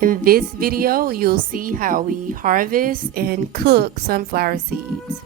In this video, you'll see how we harvest and cook sunflower seeds.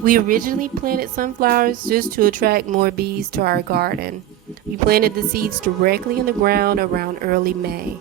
We originally planted sunflowers just to attract more bees to our garden. We planted the seeds directly in the ground around early May.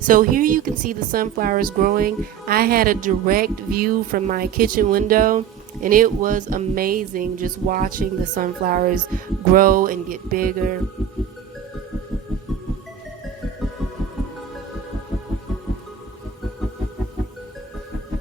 So here you can see the sunflowers growing. I had a direct view from my kitchen window, and it was amazing just watching the sunflowers grow and get bigger.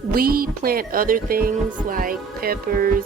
We plant other things like peppers,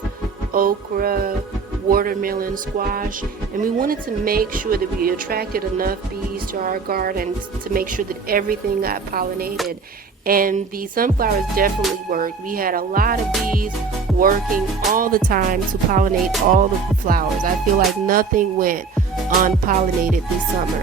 okra, watermelon, squash, and we wanted to make sure that we attracted enough bees to our gardens to make sure that everything got pollinated. And the sunflowers definitely worked. We had a lot of bees working all the time to pollinate all of the flowers. I feel like nothing went unpollinated this summer.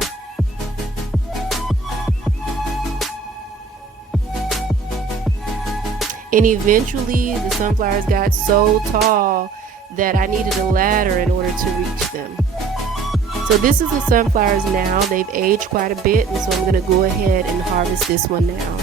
And eventually the sunflowers got so tall that I needed a ladder in order to reach them. So this is the sunflowers now. They've aged quite a bit, and so I'm going to go ahead and harvest this one now.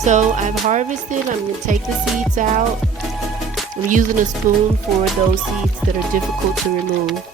So I've harvested. I'm going to take the seeds out. I'm using a spoon for those seeds that are difficult to remove.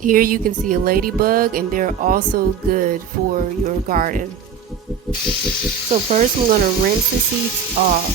Here you can see a ladybug, and they're also good for your garden. So first I'm going to rinse the seeds off,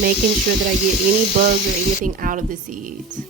making sure that I get any bugs or anything out of the seeds.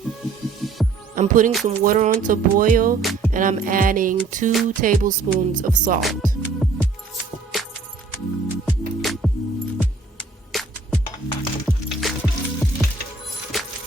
I'm putting some water on to boil, and I'm adding 2 tablespoons of salt.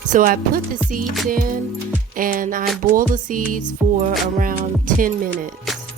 So I put the seeds in, and I boil the seeds for around 10 minutes.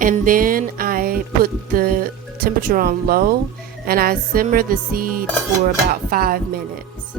And then I put the temperature on low, and I simmer the seeds for about 5 minutes.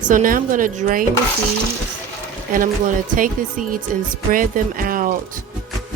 So now I'm going to drain the seeds, and I'm going to take the seeds and spread them out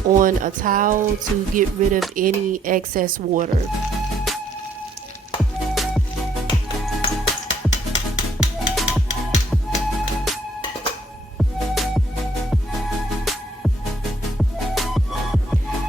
on a towel to get rid of any excess water.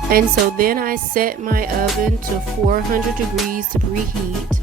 And so then I set my oven to 400 degrees to preheat.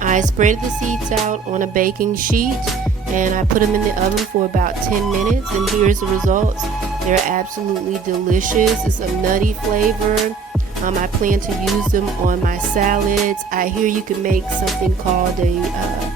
I spread the seeds out on a baking sheet, and I put them in the oven for about 10 minutes, and here's the results. They're absolutely delicious. It's a nutty flavor. I plan to use them on my salads. I hear you can make something called a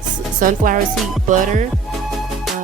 sunflower seed butter.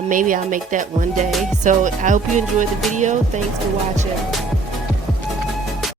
Maybe I'll make that one day. So I hope you enjoyed the video. Thanks for watching.